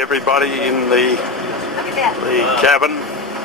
everybody in the cabin.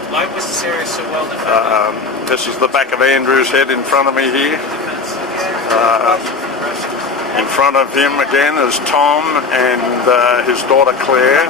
Why was this area so well defined? This is the back of Andrew's head in front of me here. In front of him again is Tom and his daughter Claire.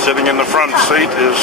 Sitting in the front seat is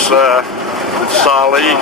Sally.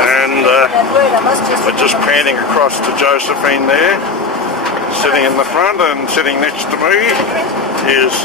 And we're just panning across to Josephine there, sitting in the front, and sitting next to me is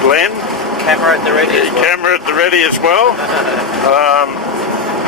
Glenn. Camera at the ready as well. Camera at the ready as well.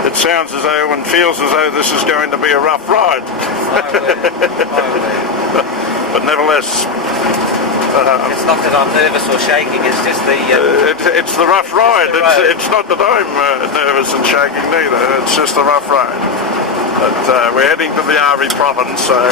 It sounds as though and feels as though this is going to be a rough ride. But nevertheless, it's not that I'm nervous or shaking, it's just the... it's the rough ride. It's not that I'm nervous and shaking neither, it's just the rough ride. But we're heading to the Ari province, so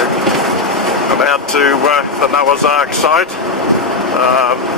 about to the Noah's Ark site.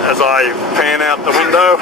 As I pan out the window,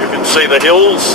you can see the hills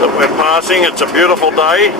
that we're passing. It's a beautiful day.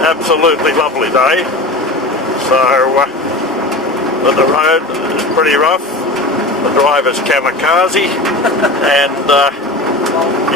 Absolutely lovely day. So the road is pretty rough. The driver's kamikaze, and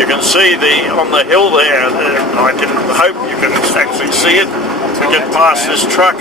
you can see on the hill there. I can hope you can actually see it. To get past this truck.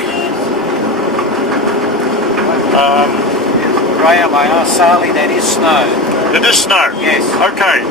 Graham, I asked Sally, that is snow. It is snow? Yes. Okay.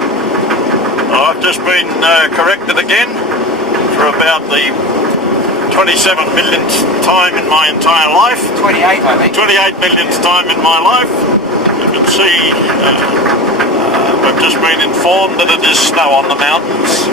I've just been corrected again for about the 27 millionth time in my entire life. 28, I think. 28 millionth time in my life. You can see we've just been informed that it is snow on the mountains.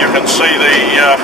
You can see the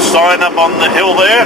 sign up on the hill there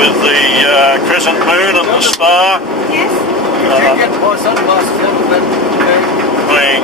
with the crescent moon and the star. Yes. Being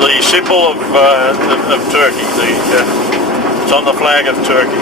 the symbol of Turkey. It's on the flag of Turkey.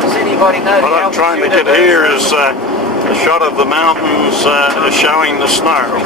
Does anybody know what I'm trying to get here is a shot of the mountains showing the snow.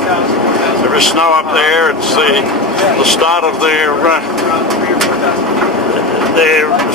There is snow up there. It's the start of their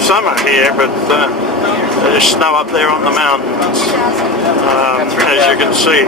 summer here, but there's snow up there on the mountains, as you can see,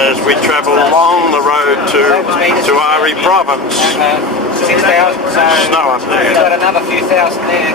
as we travel along the road to Ari province. 6,000, so snow up there. We've got another few thousand there.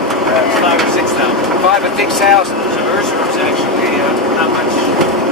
5 or 6,000. 5 or 6,000. Jerusalem's actually not much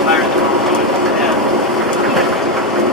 higher than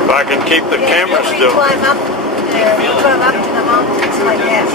If I can keep the camera still. Climb up to the mountains like that.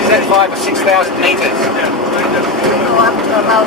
Is that 5 or 6,000 meters? Go up to about...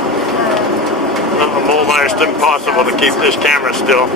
almost impossible to keep this camera still.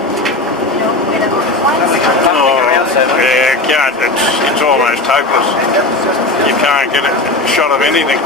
Yeah, can't. It's almost hopeless. You can't get a shot of anything.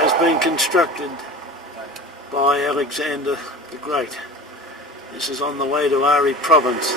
Has been constructed by Alexander the Great. This is on the way to Ari province.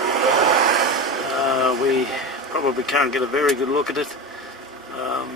We probably can't get a very good look at it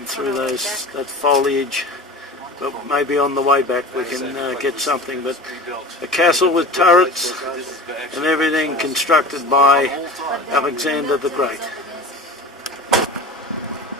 through that foliage, but maybe on the way back we can get something. But a castle with turrets and everything constructed by Alexander the Great.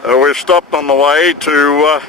We've stopped on the way to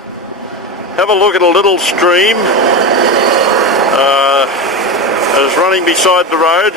have a look at a little stream that's running beside the road,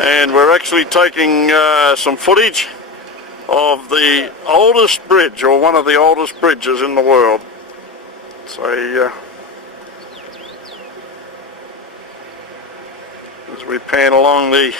and we're actually taking some footage of the oldest bridge, or one of the oldest bridges in the world. So as we pan along the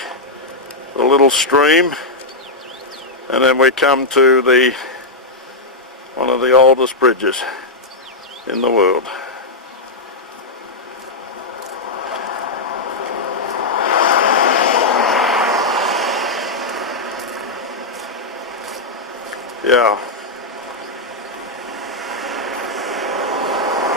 little stream, and then we come to one of the oldest bridges in the world. Yeah.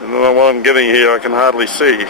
And I'm getting here I can hardly see.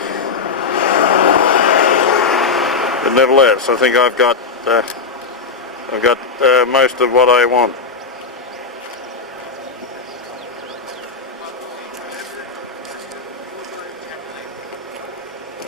But nevertheless, I think I've got most of what I want.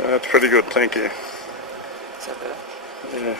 That's pretty good, thank you. Yeah.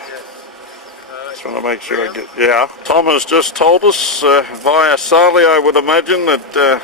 Just want to make sure I get... Yeah, Tom has just told us via Sali, I would imagine, that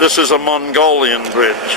this is a Mongolian bridge.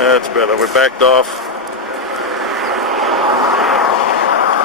That's better, we backed off.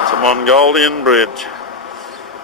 It's a Mongolian bridge.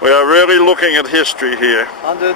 We are really looking at history here. 120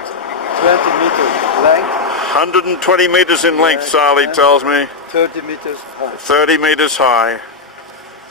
meters length. 120 meters in length, Sali tells me. 30 meters high. 30 meters high.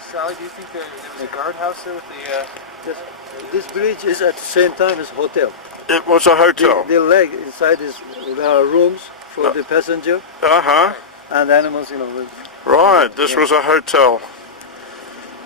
Sally, do you think there was a guardhouse there with the... This bridge is at the same time as hotel. It was a hotel. The leg inside is there are rooms for the passenger Uh-huh. and animals, you know. Right, this was a hotel.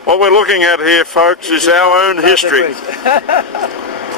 What we're looking at here, folks, is our own history.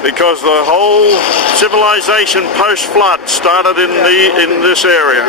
Because the whole civilization post-flood started in this area.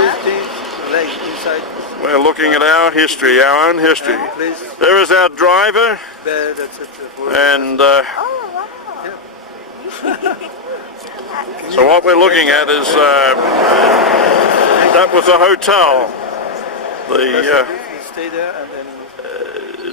We're looking at our history, our own history. There is our driver, and so what we're looking at is that was a hotel.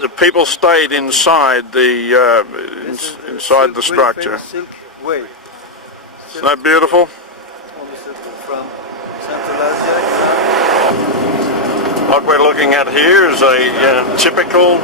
The people stayed inside the inside the structure. Isn't that beautiful? What we're looking at here is a typical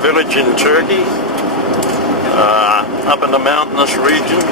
village in Turkey, up in the mountainous region.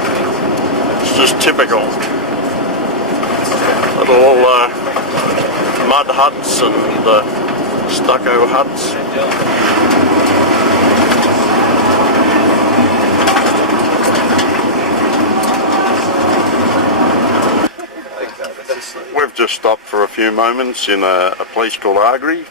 It's just typical. Little mud huts and stucco huts. We've just stopped for a few moments in a place called Agri,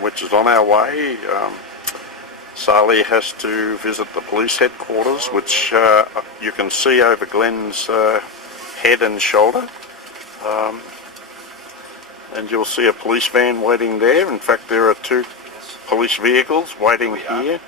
which is on our way. Sali has to visit the police headquarters, which you can see over Glenn's head and shoulder. And you'll see a police van waiting there. In fact, there are 2 police vehicles waiting here.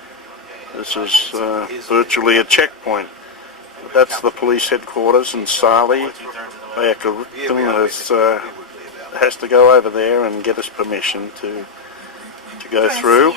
This is virtually a checkpoint. That's the police headquarters, and Sali has to go over there and get us permission to go through.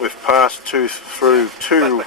We've passed through two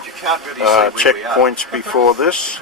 checkpoints before this.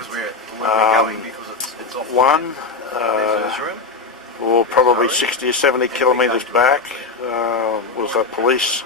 One, probably 60 or 70 kilometres back, was a police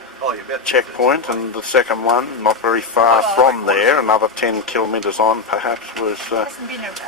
checkpoint, and the second one, not very far from there, another 10 kilometres on perhaps, was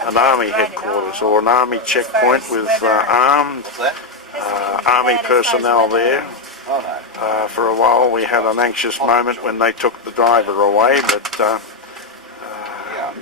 an army headquarters or an army checkpoint with armed army personnel there. For a while we had an anxious moment when they took the driver away, but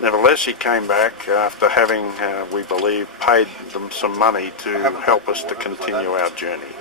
nevertheless he came back after having, we believe, paid them some money to help us to continue our journey.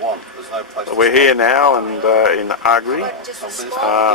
So we're here now and in Agri.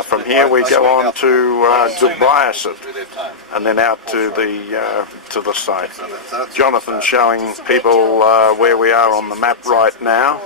From here we go on to Judaeo-Christian and then out to the site. Jonathan's showing people where we are on the map right now.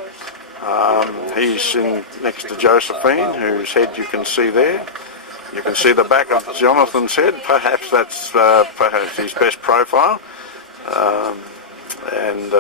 He's next to Josephine, whose head you can see there. You can see the back of Jonathan's head. Perhaps that's perhaps his best profile. And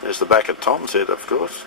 there's the back of Tom's head, of course.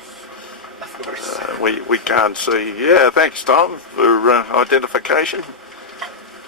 We can't see. Yeah, thanks, Tom, for identification.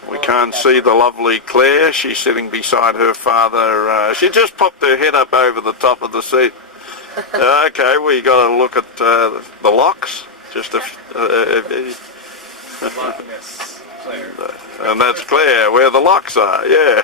We can't see the lovely Claire. She's sitting beside her father. She just popped her head up over the top of the seat. Okay, we got to look at the locks. And that's Claire, where the locks are. Yeah.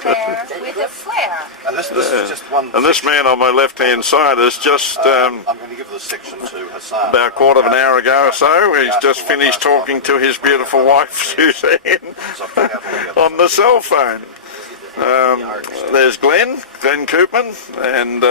Claire with a flare. And this is just one. And this man on my left-hand side is just I'm going to give this section to Hassan. about a quarter of an hour ago or so. He's just finished talking to his beautiful wife Suzanne on the cell phone. There's Glenn Koopman, and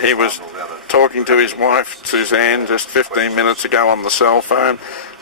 he was talking to his wife Suzanne just 15 minutes ago on the cell phone.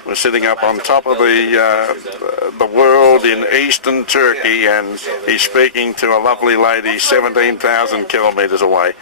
We're sitting up on top of the world in eastern Turkey, and he's speaking to a lovely lady 17,000 kilometres away.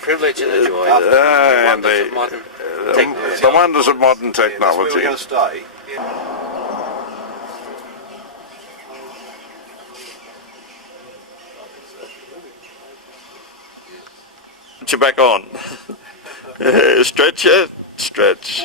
Privilege and joy. And the wonders of modern technology. We're going to stay. Put you back on. Stretch it. Stretch.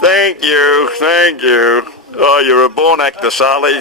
Thank you. Thank you. Oh, you're a born actor, Sally.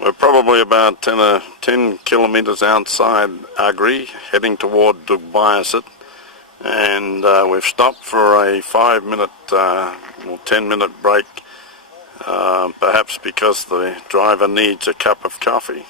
We're probably about 10 kilometres outside Agri, heading toward Dugbayasit, and we've stopped for a 5-minute or 10-minute break, perhaps because the driver needs a cup of coffee.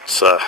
It's a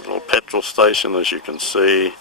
little petrol station, as you can see.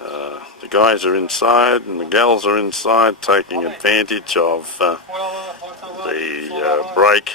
The guys are inside and the gals are inside, taking advantage of the break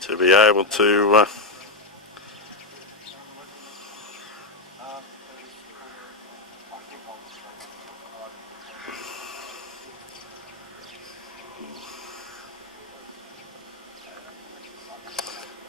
to be able to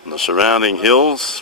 the surrounding hills.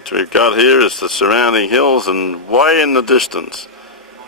What we've got here is the surrounding hills, and way in the distance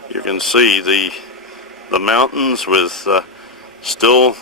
you can see the mountains with still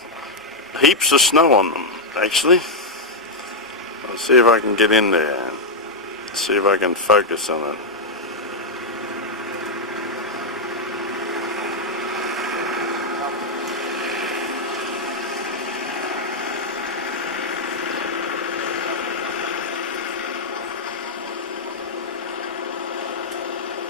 heaps of snow on them, actually. I'll see if I can get in there, see if I can focus on it.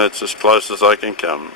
It's as close as I can come.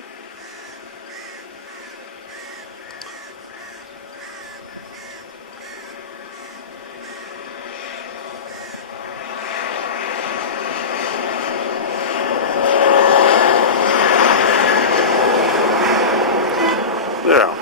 Yeah.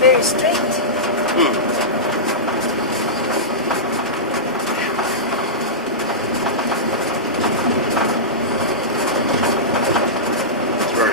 Very straight.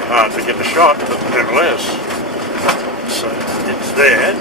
Hard to get a shot, but nevertheless, so it's there.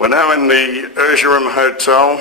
We're now in the Erzurum Hotel,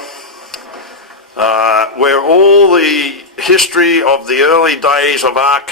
where all the history of the early days of Ark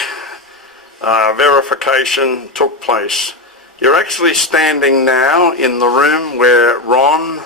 verification took place. You're actually standing now in the room where Ron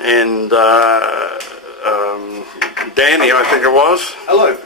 and Danny, I think it was, Hello.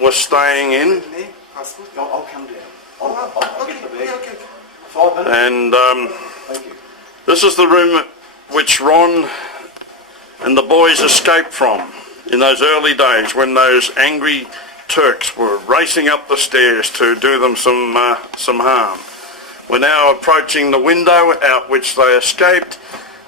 was staying in. I'll come down. I'll get the bag. 5 minutes. And Thank you. this is the room which Ron and the boys escaped from in those early days when those angry Turks were racing up the stairs to do them some harm. We're now approaching the window out which they escaped,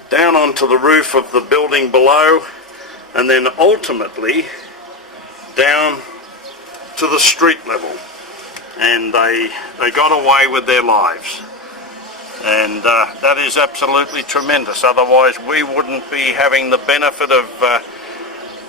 down onto the roof of the building below, and then ultimately down to the street level. And they got away with their lives. And that is absolutely tremendous. Otherwise we wouldn't be having the benefit of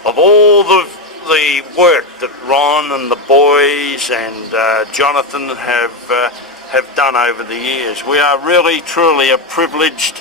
all the work that Ron and the boys and Jonathan have done over the years. We are really truly a privileged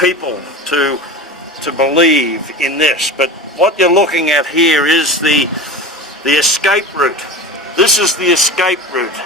people to believe in this. But what you're looking at here is the escape route. This is the escape route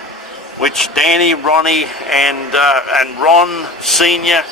which Danny, Ronnie and Ron Senior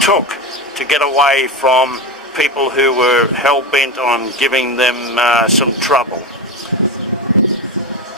took to get away from people who were hell-bent on giving them some trouble.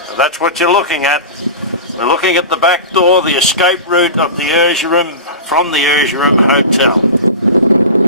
So that's what you're looking at. We're looking at the back door, the escape route of the Erzurum, from the Erzurum Hotel.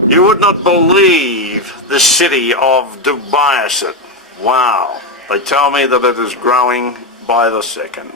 You would not believe the city of Dubai. Wow. They tell me that it is growing by the second.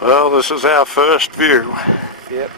Well, this is our first view. Yep.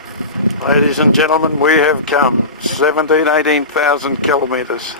Ladies and gentlemen, we have come 18,000 kilometres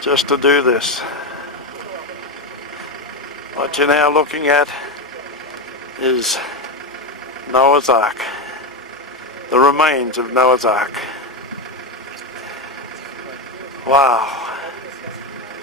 just to do this. What you're now looking at is Noah's Ark, the remains of Noah's Ark. Wow,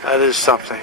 that is something.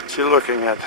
What you're looking at.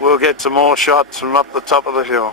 We'll get some more shots from up the top of the hill.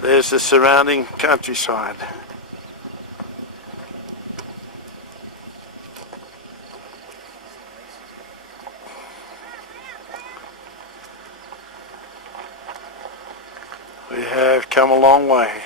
There's the surrounding countryside. We have come a long way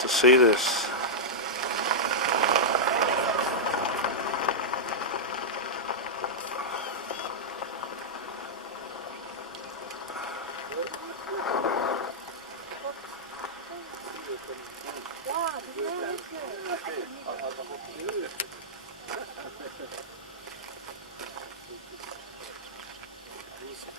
to see this.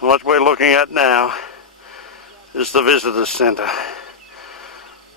What we're looking at now is the visitor center,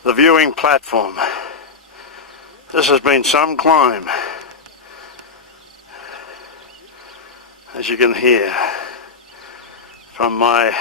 the viewing platform. This has been some climb, as you can hear from my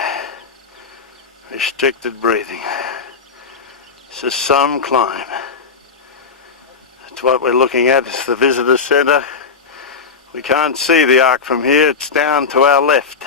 restricted breathing. This is some climb. That's what we're looking at, is the visitor center. We can't see the ark from here, it's down to our left.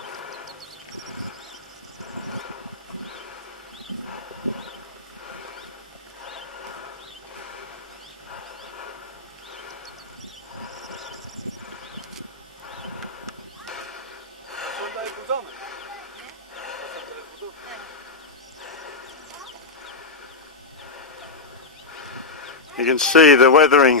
You can see the weathering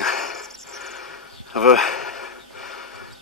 of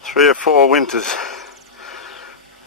3 or 4 winters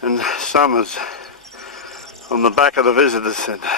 and summers on the back of the visitor centre.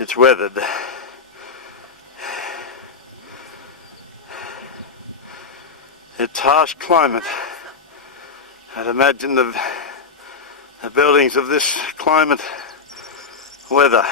It's weathered. It's harsh climate. I'd imagine the buildings of this climate weather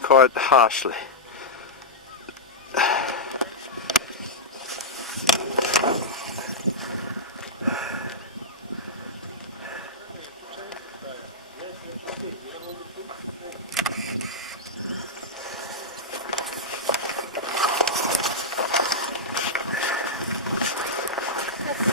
quite harshly.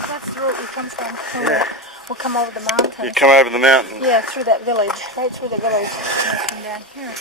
That's the road we come from. Yeah. We'll come over the mountain. You come over the mountain. Yeah, through that village, right through the village. And come down here.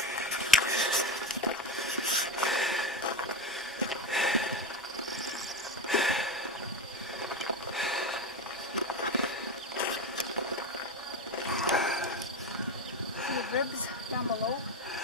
See the ribs down below?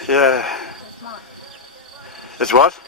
Yeah. There's mine. It's what? See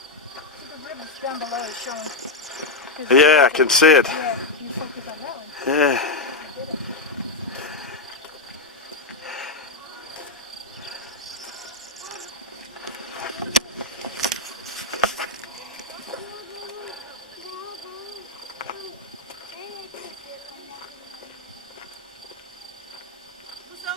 the ribs down below is showing. Yeah, I can see it. Yeah, you focus on that one. Yeah.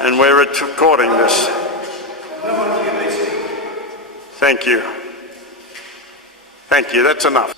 And we're recording this. Thank you. Thank you, that's enough.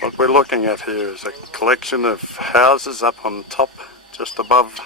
What we're looking at here is a collection of houses up on top, just above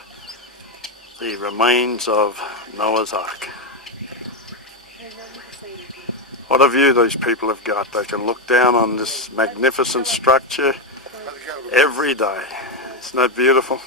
the remains of Noah's Ark. What a view these people have got. They can look down on this magnificent structure every day. Isn't that beautiful?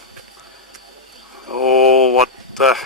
Oh, what the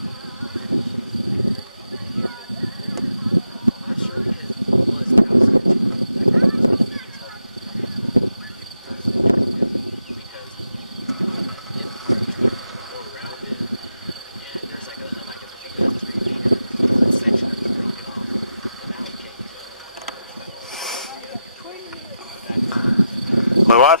what?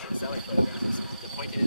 The point is,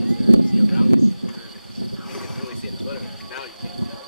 around this, you can really see it in the photograph. Now you can't tell.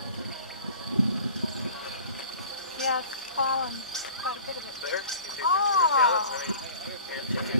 Yeah, it's fallen quite a bit of it. There? Oh!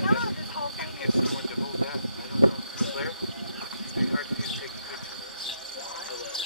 No, this whole thing Get someone to hold that. I don't know. Claire? It's pretty hard for you to take a picture. So this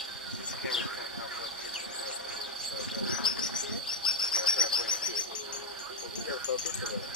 camera's kind of complex. So I'll try to point it to it. Well, we gotta focus or what?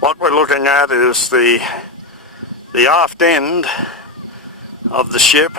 What we're looking at is the aft end of the ship,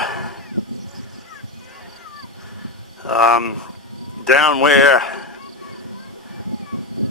down where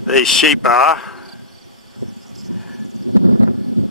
these sheep are,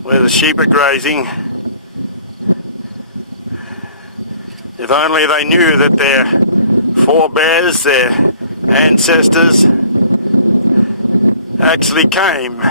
where the sheep are grazing. If only they knew that their forebears, their ancestors, actually came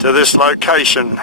to this location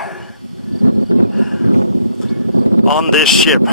on this ship,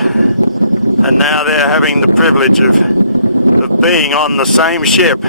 and now they're having the privilege of being on the same ship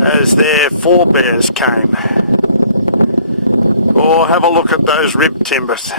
as their forebears came. Or have a look at those rib timbers.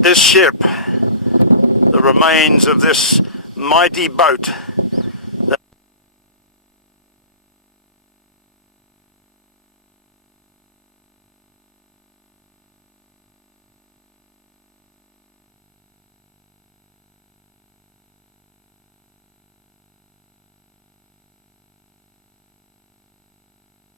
This ship, the remains of this mighty boat,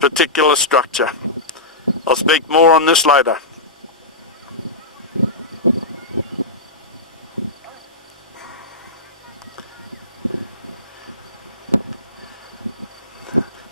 particular structure. I'll speak more on this later.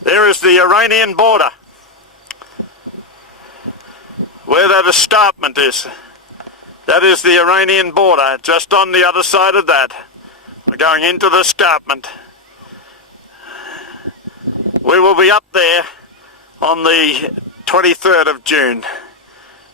There is the Iranian border, where that escarpment is. That is the Iranian border, just on the other side of that. We're going into the escarpment. We will be up there on the 23rd of June.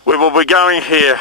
We will be going here.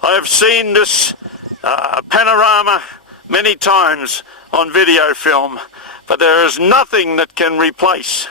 I have seen this panorama many times on video film, but there is nothing that can replace,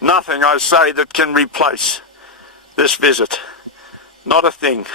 nothing I say that can replace this visit. Not a thing.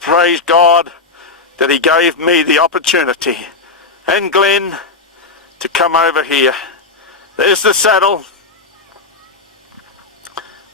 Praise God that he gave me the opportunity, and Glenn, to come over here. There's the saddle.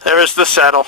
There is the saddle.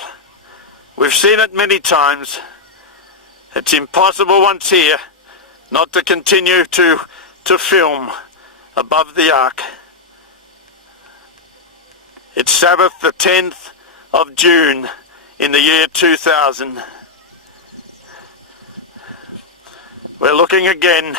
We've seen it many times. It's impossible once here not to continue to film above the ark. It's Sabbath the 10th of June in the year 2000. We're looking again.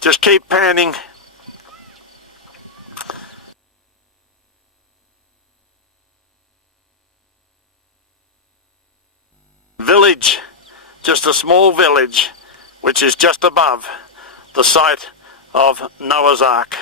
Just keep panning. Village, just a small village, which is just above the site of Noah's Ark.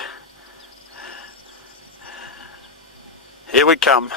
Here we come.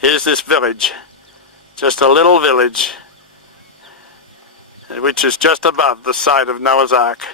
Here's this village, just a little village, which is just above the site of Noah's Ark.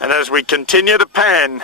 And as we continue to pan,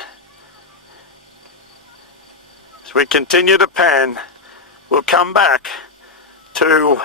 we'll come back to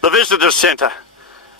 the visitor center,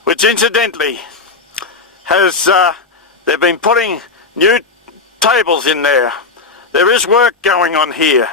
which incidentally has, they've been putting new tables in there. There is work going on here.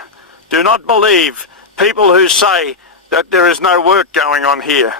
Do not believe people who say that there is no work going on here.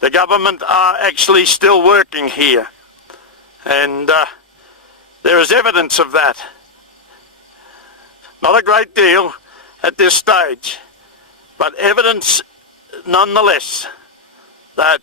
The government are actually still working here. And there is evidence of that. Not a great deal at this stage, but evidence nonetheless that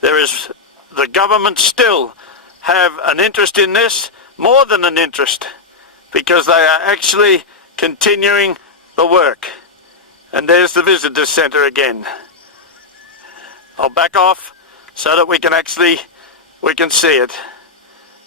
the government still have an interest in this, more than an interest, because they are actually continuing the work. And there's the visitor center again. I'll back off so that we can see it.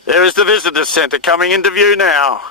There is the visitor center coming into view now,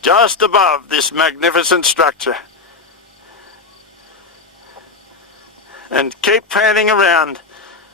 just above this magnificent structure. And keep panning around,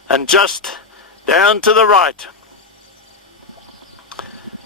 and just down to the right.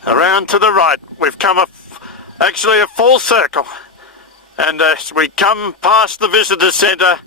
Around to the right. We've come actually a full circle. And as we come past the visitor center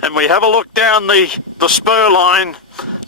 and we have a look down the spur line,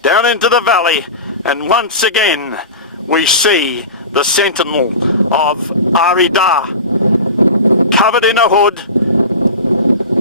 down into the valley, and once again we see the sentinel of Aridah, covered in a hood,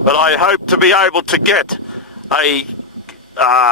but I hope to be able to get a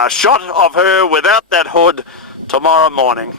shot of her without that hood tomorrow morning.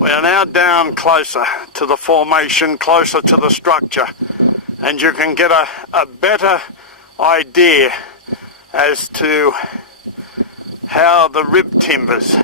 We are now down closer to the formation, closer to the structure, and you can get a better idea as to how the rib timbers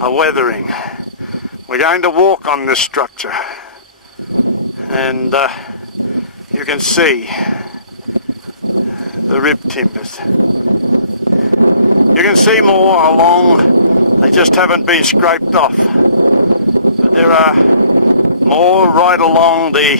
are weathering. We're going to walk on this structure, and you can see the rib timbers. You can see more along, they just haven't been scraped off. But there are more right along the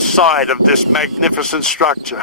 side of this magnificent structure.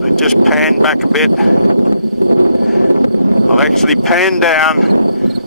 We just pan back a bit. I've actually panned down,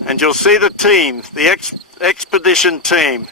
and you'll see the team, the expedition team.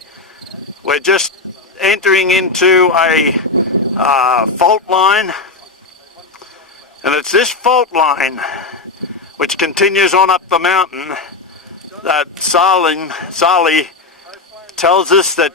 We're just entering into a fault line, and it's this fault line which continues on up the mountain that Sali tells us that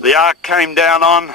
the ark came down on,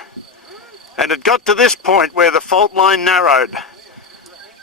and it got to this point where the fault line narrowed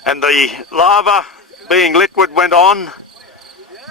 and the lava being liquid went on,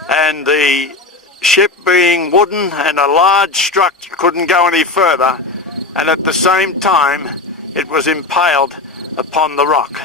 and the ship being wooden and a large structure couldn't go any further, and at the same time it was impaled upon the rock,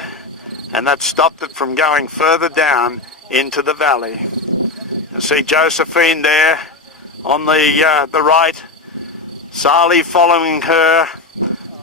and that stopped it from going further down into the valley. You see Josephine there on the right, Sali following her,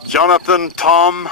Jonathan, Tom,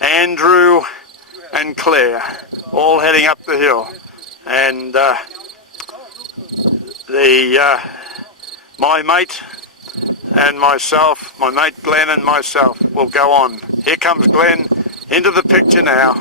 Andrew and Claire, all heading up the hill. And my mate and myself, my mate Glenn and myself, will go on. Here comes Glenn into the picture now.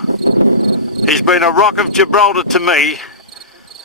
He's been a rock of Gibraltar to me,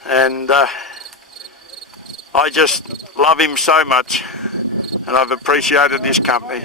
and I just love him so much, and I've appreciated his company.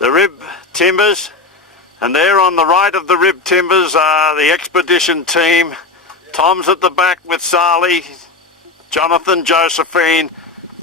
The rib timbers, and there on the right of the rib timbers are the expedition team. Tom's at the back with Sally, Jonathan, Josephine,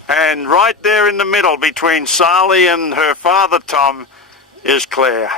and right there in the middle between Sally and her father Tom is Claire.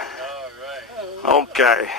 Okay.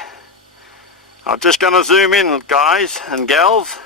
I'm just going to zoom in, guys and gals.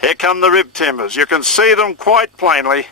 Here come the rib timbers. You can see them quite plainly.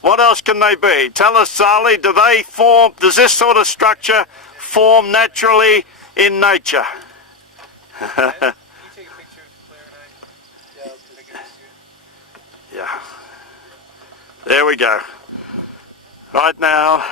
What else can they be? Tell us, Sally, does this sort of structure form naturally in nature? Yeah. There we go. Right now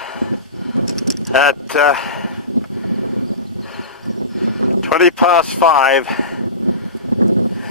at 5:20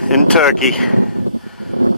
in Turkey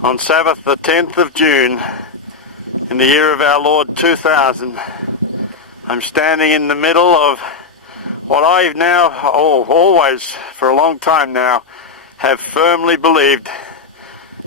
on Sabbath the 10th of June in the year of our Lord 2000. I'm standing in the middle of what I've now, always for a long time now, have firmly believed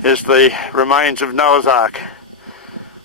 is the remains of Noah's Ark.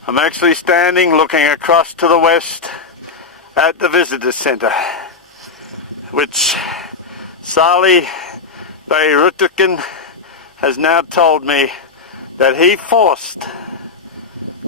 I'm actually standing looking across to the west at the visitor centre, which Sali Beirutikan has now told me that he forced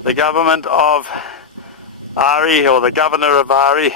the government of Ari, or the governor of Ari,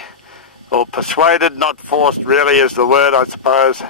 or persuaded, not forced really is the word I suppose,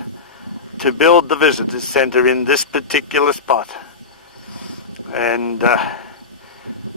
to build the visitor centre in this particular spot. And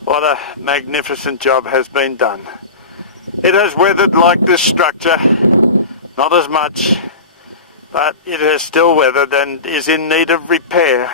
what a magnificent job has been done. It has weathered like this structure, not as much, but it has still weathered and is in need of repair.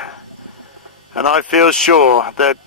And I feel sure that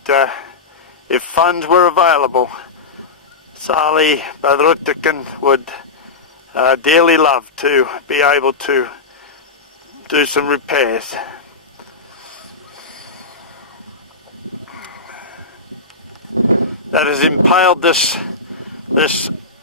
if funds were available, Sali Badrutikan would dearly love to be able to do some repairs. That has impaled this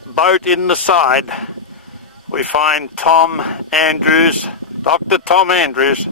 boat in the side. We find Tom Andrews, Dr. Tom Andrews,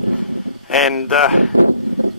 and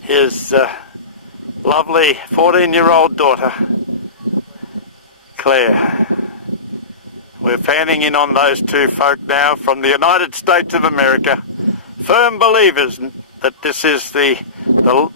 his lovely 14-year-old daughter, Claire. We're fanning in on those two folk now from the United States of America, firm believers that this is the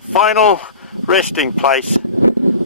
final resting place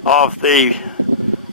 of the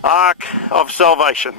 Ark of Salvation.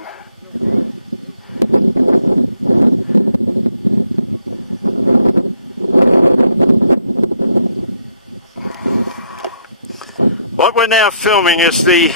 What we're now filming is the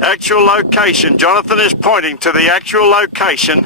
actual location. Jonathan is pointing to the actual location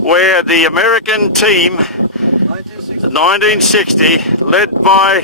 where the American team, 1960, led by,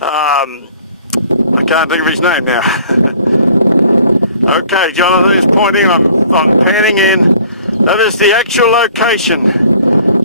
I can't think of his name now. Okay, Jonathan is pointing, I'm panning in. That is the actual location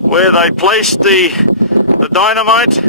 where they placed the dynamite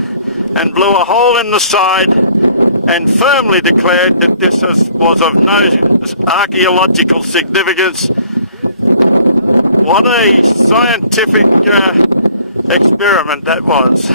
and blew a hole in the side and firmly declared that this was of no archaeological significance. What a scientific experiment that was.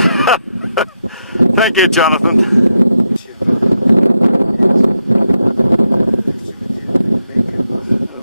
Thank you, Jonathan.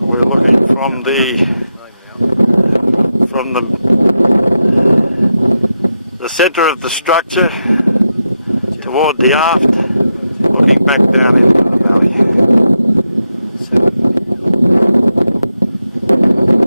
We're looking from the center of the structure toward the aft, looking back down into the valley.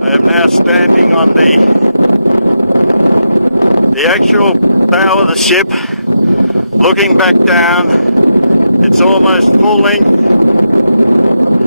I am now standing on the actual bow of the ship, looking back down. It's almost full length.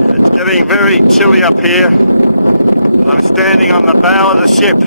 It's getting very chilly up here. I'm standing on the bow of the ship.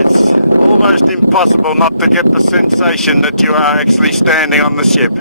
It's almost impossible not to get the sensation that you are actually standing on the ship.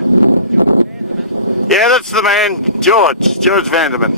Yeah, that's the man, George Vanderman.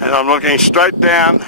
And I'm looking straight down.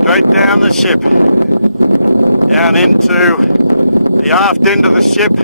straight down the ship, down into the aft end of the ship,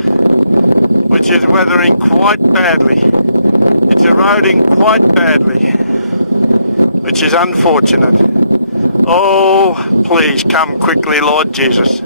which is weathering quite badly. It's eroding quite badly, which is unfortunate. Oh, please come quickly, Lord Jesus.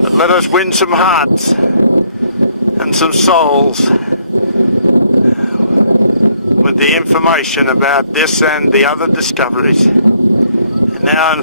But let us win some hearts and some souls with the information about this and the other discoveries. And now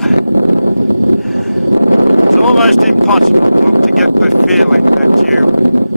it's almost impossible not to get the feeling that you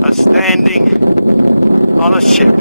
are standing on a ship.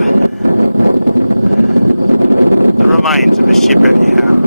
The remains of a ship anyhow.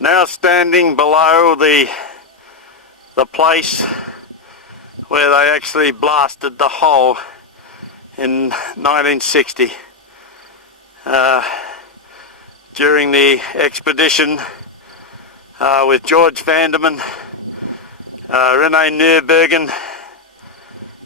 Now standing below the place where they actually blasted the hole in 1960 during the expedition with George Vanderman, Rene Nürbergen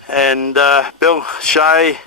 and Bill Shea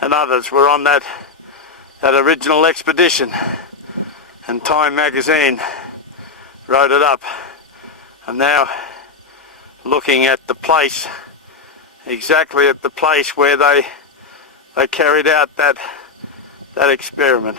and others were on that original expedition, and Time magazine wrote it up. I'm now looking at the place, exactly at the place where they carried out that experiment.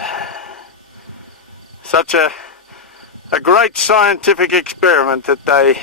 Such a great scientific experiment that they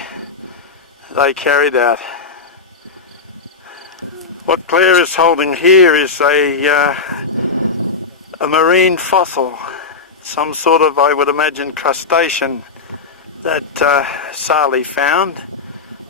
carried out. What Claire is holding here is a marine fossil, some sort of, I would imagine, crustacean that Sally found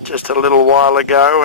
just a little while ago,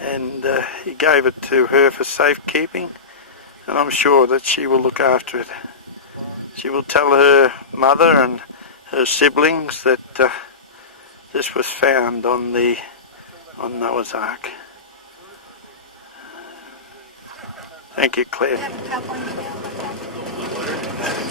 and he gave it to her for safekeeping, and I'm sure that she will look after it. She will tell her mother and her siblings that this was found on Noah's Ark. Thank you, Claire.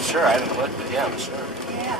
Sure, I haven't looked, but yeah, I'm sure. Yeah.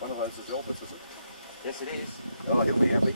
One of those is Elvis, is it? Yes, it is. Oh, he'll be happy.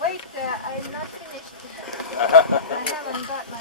Wait, I'm not finished. I haven't got my...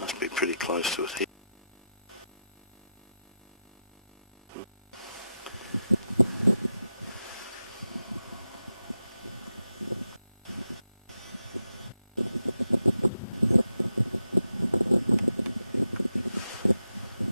Must be pretty close to it here.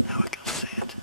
Now I can see it.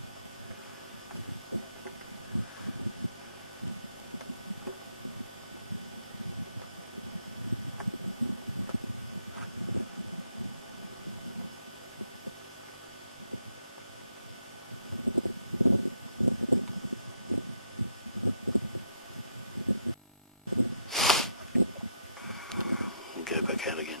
Go back out again.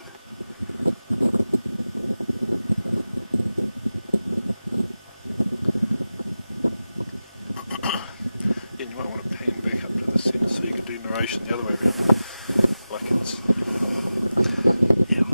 You might could do narration the other way around. Like it's... Yeah.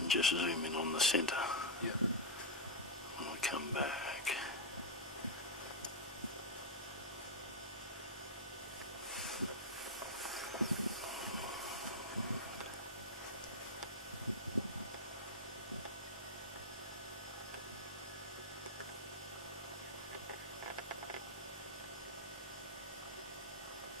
And just zoom in on the centre. Yeah. And I'll come back.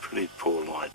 Pretty poor light.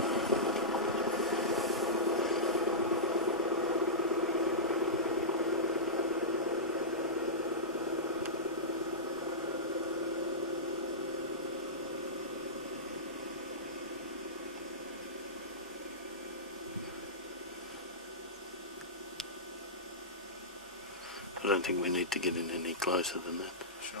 I don't think we need to get in any closer than that. Sure.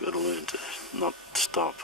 You've got to learn to not stop.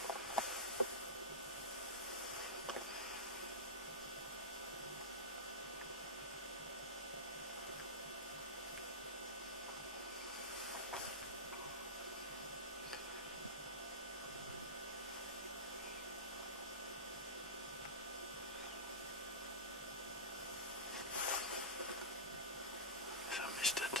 So I missed it.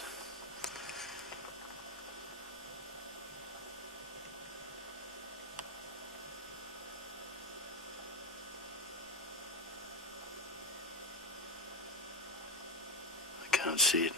I can't see it.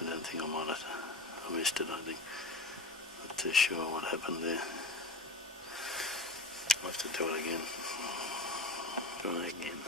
I don't think I'm on it. I missed it, I think. Not too sure what happened there. I'll have to do it again. Try again.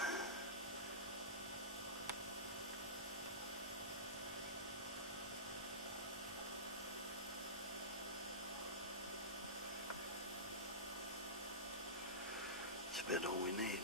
It's about all we need.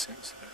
sense of it.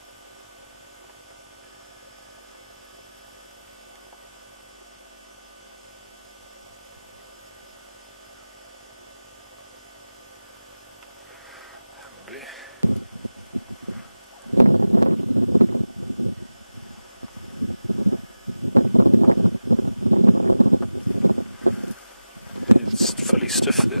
It's fully stiff there.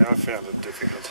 Yeah, I found it difficult.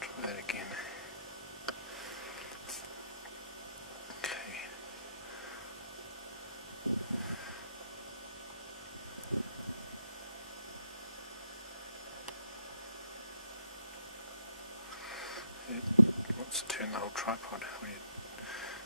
Try that again. Okay. It wants to turn the whole tripod when you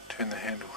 turn the handle.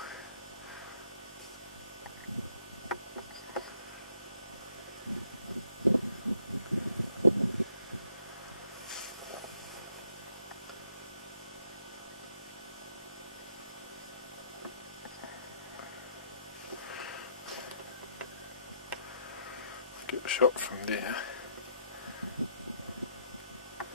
Get a shot from there.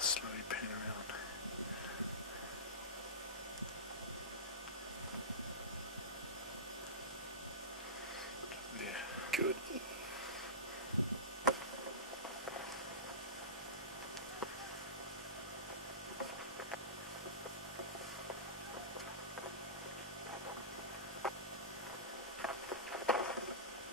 Slowly pan around. There, good.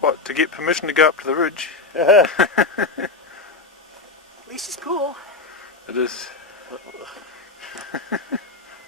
What, to get permission to go up to the ridge? At least it's cool. It is.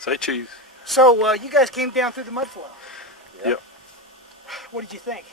Say cheese. So, you guys came down through the mud flow. Yep. What did you think?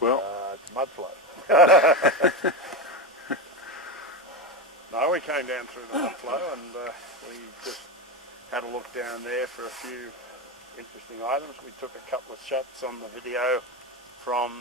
Well, It's mud flow. No, we came down through the mud flow and we just had a look down there for a few interesting items. We took a couple of shots on the video from,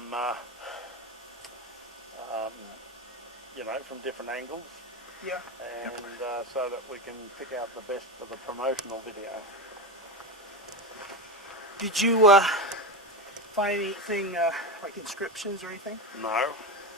from different angles. Yeah. And so that we can pick out the best for the promotional video. Did you find anything like inscriptions or anything? No.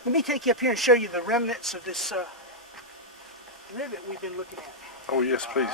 Let me take you up here and show you the remnants of this rivet we've been looking at. oh yes, please.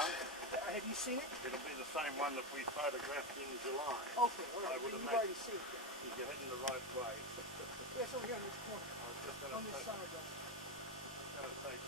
Have you seen it? It'll be the same one that we photographed in July. Okay, all right. I would You've imagine. already seen it. If you're heading the right way. Yes, over here on this corner. I was just On going this to side, though. take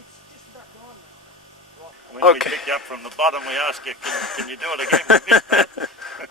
It's just about gone now. when we Okay. pick you up from the bottom, we ask you, can you do it again? We missed that.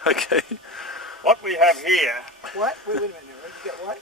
Okay. What we have here, What? Wait a minute. You got what?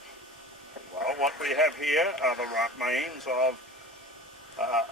well, what we have here are the remains of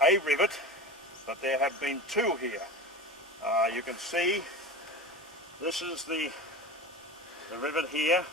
a rivet, but there have been two here. You can see this is the rivet here,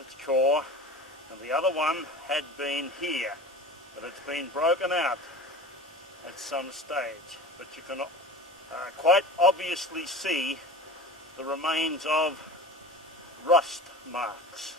its core, and the other one had been here, but it's been broken out at some stage. But you can quite obviously see the remains of rust marks.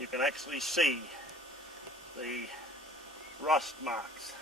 You can actually see the rust marks.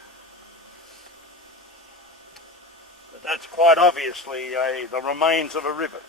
But that's quite obviously the remains of a rivet.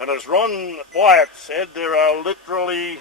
And as Ron Wyatt said, there are literally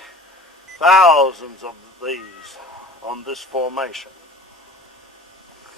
thousands of these on this formation.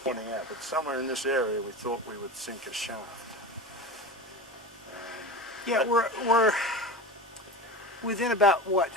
Pointing out that somewhere in this area we thought we would sink a shaft. Yeah, we're within about, what,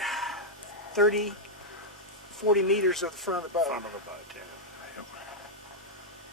30, 40 meters of the front of the boat. Front of the boat, yeah.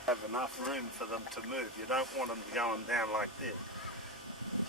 Have enough room for them to move. You don't want them going down like this.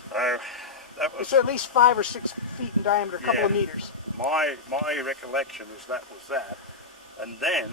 So that was It's at least 5 or 6 feet in diameter, a couple of Yeah. meters. my recollection is that was that. And then,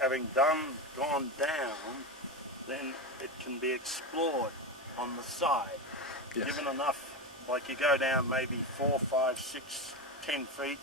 having gone down, then it can be explored on the side. Yes. Given enough, like you go down maybe 4, 5, 6, 10 feet,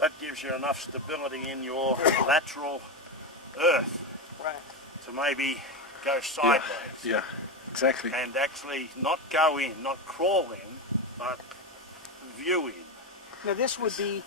that gives you enough stability in your lateral earth Right. to maybe go sideways. Yeah, exactly. And actually not go in, not crawl in, but view in. Now this would be,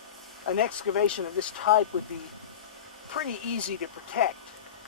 an excavation of this type would be pretty easy to protect.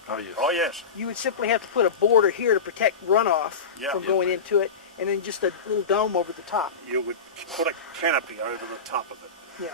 Oh, yes. Oh yes. You would simply have to put a border here to protect runoff Yeah. from going into it, and then just a little dome over the top. You would put a canopy over the top of it. Yeah,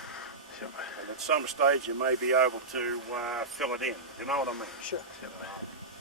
Yep. And at some stage you may be able to fill it in. You know what I mean? sure.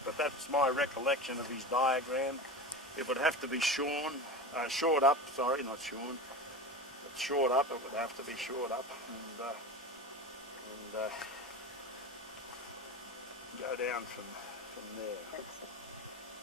But that's my recollection of his diagram. It would have to be shored up, sorry, not shorn. But shored up, it would have to be shored up and go down from there.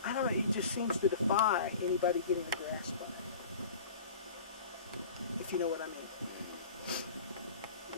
I don't know, it just seems to defy anybody getting a grasp on it. If you know what I mean.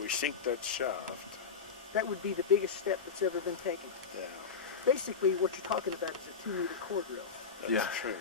We sink that shaft. That would be the biggest step that's ever been taken. Yeah, Basically, what you're talking about is a 2-meter core drill. that's Yeah. true.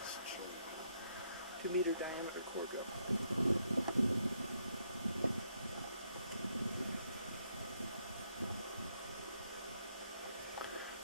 That's true. 2-meter diameter core drill.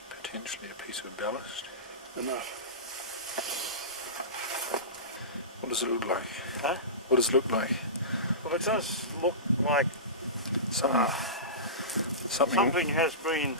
Potentially a piece of ballast. Enough. What does it look like? Huh? What does it look like? Well, it does look like Something. something has been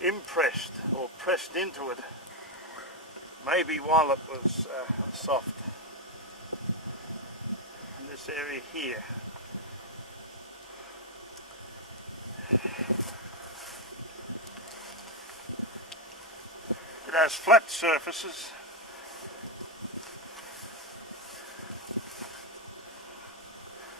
impressed or pressed into it, maybe while it was soft. In this area here. It has flat surfaces.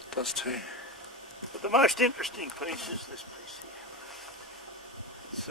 It does too. But the most interesting piece is this piece here. It's,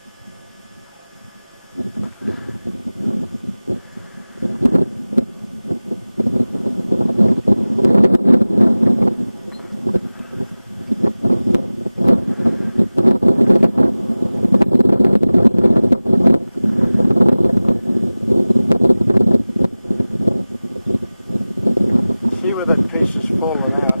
see where that piece has fallen out,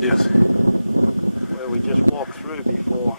Yes. where we just walked through before.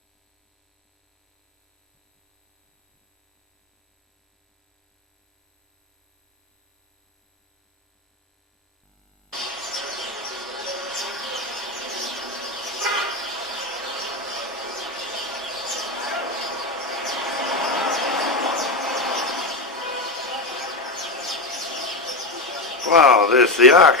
Wow, there's the ark.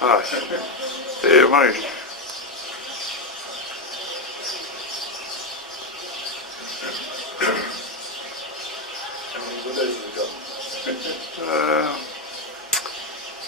Oh, dear me.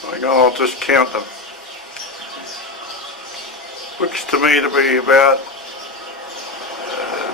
I think I'll just count them. Looks to me to be about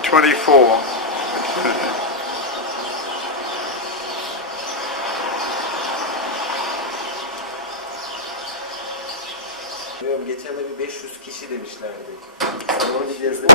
24. Bilmiyorum, geçen de bir 500 kişi demişlerdi. Onu bir gezdim.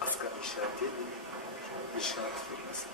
Asgari işareti, inşaat firması.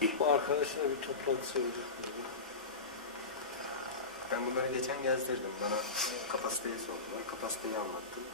Bu arkadaşına bir toplantısı olacak. Ben bunları geçen gezdirdim. Bana kapasiteyi sordular. Kapasiteyi anlattım.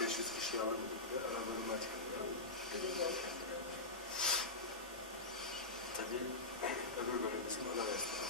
500 kişi alır mı dediler. Aralarını açıkladılar. Tabii öbür bölümümüzü bana verdiler.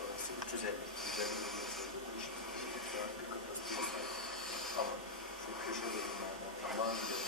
Orası 350. 350 milyon şu an bir kapasiteye sahip. Ama şu köşe bölümlerden tamamıyla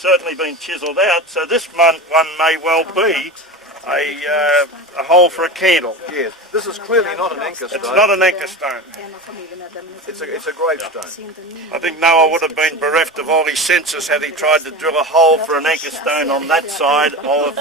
certainly been chiselled out, so this one may well be a hole for a candle. Yes, this is clearly not an anchor stone. It's not an anchor stone. It's a gravestone. I think Noah would have been bereft of all his senses had he tried to drill a hole for an anchor stone on that side of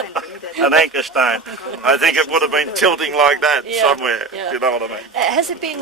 an anchor stone. I think it would have been tilting like that somewhere, if you know what I mean. Has it been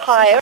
higher?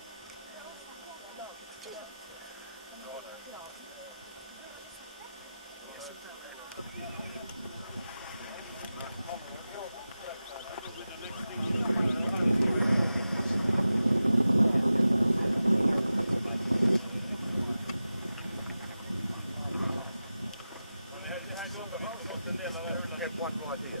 One right here.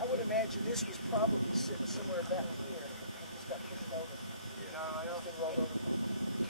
I would imagine this was probably sitting somewhere back here. And just got pushed over. It's been rolled over.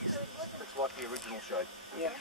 It's like the original shape. Yeah.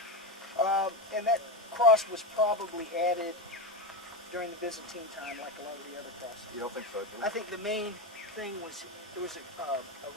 And that cross was probably added during the Byzantine time, like a lot of the other crosses. Yeah, I think so too. I think the main thing was there was a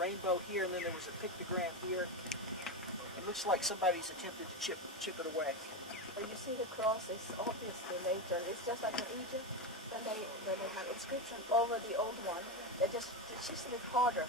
rainbow here, and then there was a pictogram here. It looks like somebody's attempted to chip it away. You see the cross is obviously later. It's just like in Egypt when they have inscription over the old one. They just chisel it harder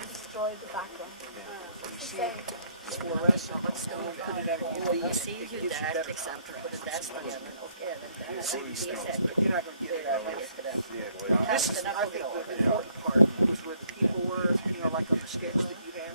and destroy the background. You see it's fluorescent. Put it over UV. Man ser ju där till exempel på den där stenen och även där. You're not going to get it out of This is, I think, the important part was where the people were, like on the sketch that you have.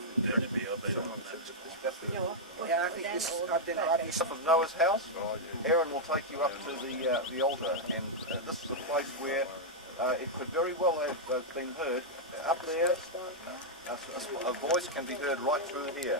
Yeah, I think this, I've been obvious. Of Noah's house, Aaron will take you up to the altar, and this is a place where it could very well have been heard. Up there, a voice can be heard right through here.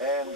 And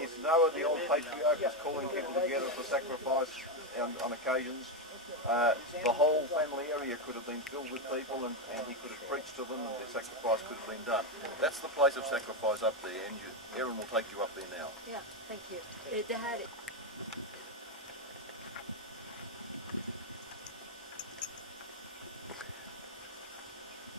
if Noah, the old patriarch, is calling people together for sacrifice on occasions, the whole family area could have been filled with people, and he could have preached to them, and their sacrifice could have been done. That's the place of sacrifice up there, and Aaron will take you up there now. Yeah, thank you. Det här är...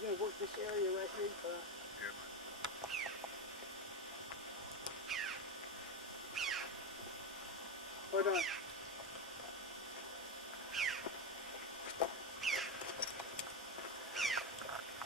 You're going to work this area right here. Hold on.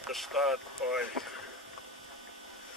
Just start by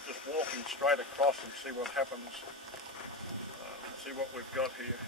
just walking straight across and see what happens. See what we've got here.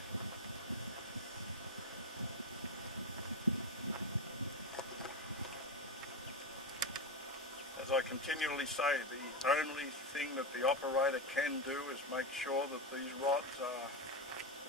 As I continually say, the only thing that the operator can do is make sure that these rods are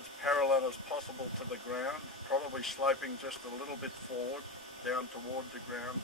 as parallel as possible to the ground, probably sloping just a little bit forward, down toward the ground,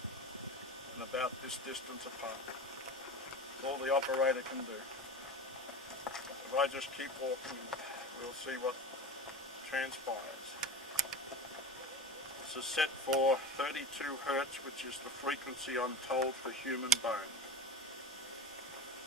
and about this distance apart. That's all the operator can do. If I just keep walking, we'll see what transpires. This is set for 32 hertz, which is the frequency I'm told for human bone.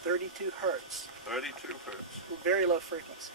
32 hertz. 32 hertz. Very low frequency.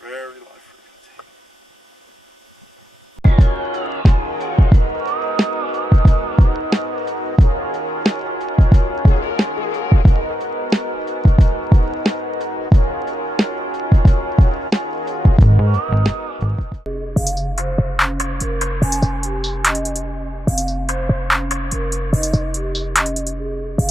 Very low frequency.